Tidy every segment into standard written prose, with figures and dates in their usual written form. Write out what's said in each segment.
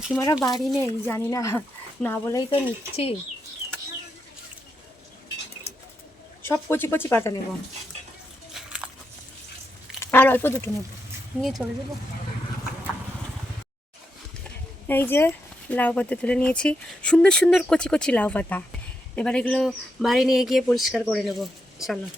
কাকিমারা বাড়ি নেই, জানি না, না বলেই তো নিচ্ছি। সব কচি কচি পাতা নেব, আর অল্প দুটো নেব, নিয়ে চলে যাব। এই যে লাউ পাতা তুলে নিয়েছি, সুন্দর সুন্দর কচি কচি লাউ পাতা। এবার এগুলো বাড়ি নিয়ে গিয়ে পরিষ্কার করে নেব। চলো,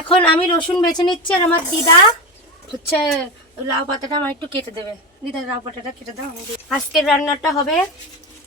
এখন আমি রসুন বেছে নিচ্ছি, আর আমার দিদা হচ্ছে লাউ পাতাটা আমার একটু কেটে দেবে। দিদা লাউ পাতাটা কেটে দাও। আজকের রান্নাটা হবে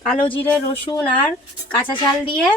কালো জিরে, রসুন আর কাঁচা ঝাল দিয়ে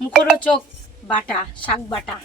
মুখরোচক বাটা, শাক বাটা।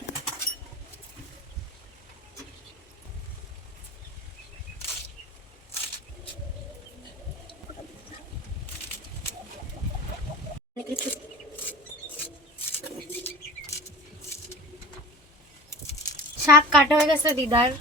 শাক কাটা হয়ে গেছে দিদার।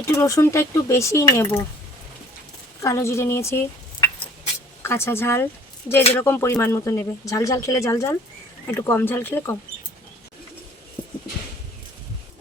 একটু রসুনটা একটু বেশি নেব। কালো জিরে নিয়েছি, কাঁচা ঝাল যে যেরকম পরিমাণ মতো নেবে। ঝাল ঝাল খেলে ঝাল ঝাল, একটু কম ঝাল খেলে কম।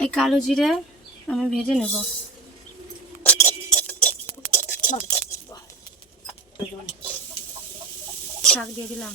এই কালো জিরে আমি ভেজে নেব। শাক দিয়ে দিলাম,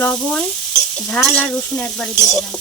লবণ, ঝাল আর রসুন একবারে দিয়ে দিলাম।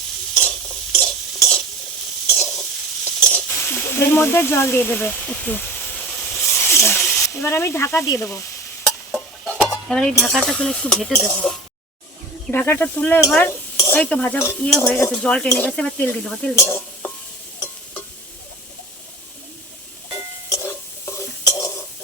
এর মধ্যে জল দিয়ে দেবে একটু। এবার আমি ঢাকা দিয়ে দেবো। এবার এই ঢাকাটা তুলে একটু ঘেটে দেবো। ঢাকাটা তুলে এবার এই তো ভাজা হয়ে গেছে, জল টেনে গেছে। এবার তেল দিয়ে দেবো, তেল দিয়ে দেবো।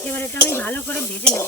এবার এটা আমি ভালো করে ভেজে নেব।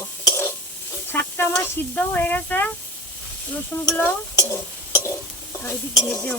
শাকটা আমার সিদ্ধ হয়ে গেছে, রসুনগুলো ভেজেও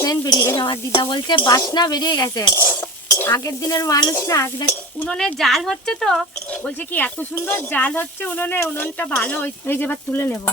সেন্ট বেরিয়ে গেছে। আমার দিদা বলছে বাসনা বেরিয়ে গেছে। আগের দিনের মানুষ না, আজকে উনুনে জাল হচ্ছে, তো বলছে কি এত সুন্দর জাল হচ্ছে উনুনে, উনুনটা ভালো হয়েছে। এই যে এবার তুলে নেব।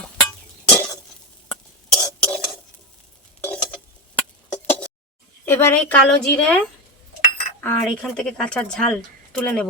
এবার এই কালো জিরে আর এখান থেকে কাঁচা ঝাল তুলে নেব।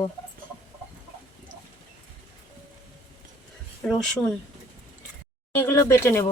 রসুন এগুলো বেটে নেব।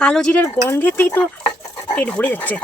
কালো জিরের গন্ধেতেই তো পেট ভরে যাচ্ছে।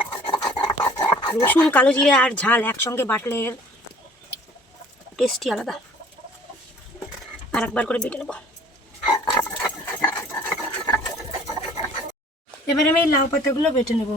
রসুন, কালো জিরে আর ঝাল একসঙ্গে বাটলে টেস্টি আলাদা। আর একবার করে বেটে নেব। এবারে আমি লাউ পাতাগুলো বেটে নেব।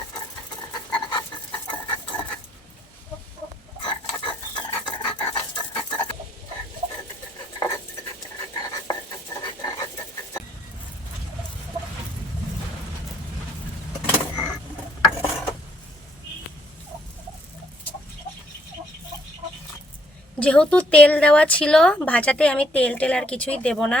যেহেতু তেল দেওয়া ছিল ভাজাতে, আমি তেল টেল আর কিছুই দেব না,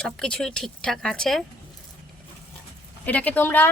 সব কিছুই ঠিকঠাক আছে। এটাকে তোমরা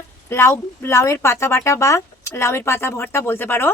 লাউয়ের পাতা বাটা বা লাউয়ের পাতা ভর্তা বলতে পারো।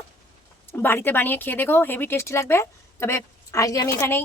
বাড়িতে বানিয়ে খেয়ে দেখো, হেভি টেস্টি লাগবে। তবে আজকে আমি এখানেই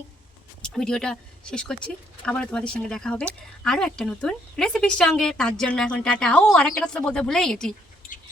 ভিডিওটা শেষ করছি। আবারও তোমাদের সঙ্গে দেখা হবে আরও একটা নতুন রেসিপির সঙ্গে। তার জন্য এখন টাটা। ও আর একটা কথা বলতে ভুলেই গেছি,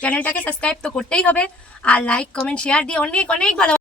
চ্যানেলটাকে সাবস্ক্রাইব তো করতেই হবে, আর লাইক কমেন্ট শেয়ার দিয়ে অনেক অনেক ভালো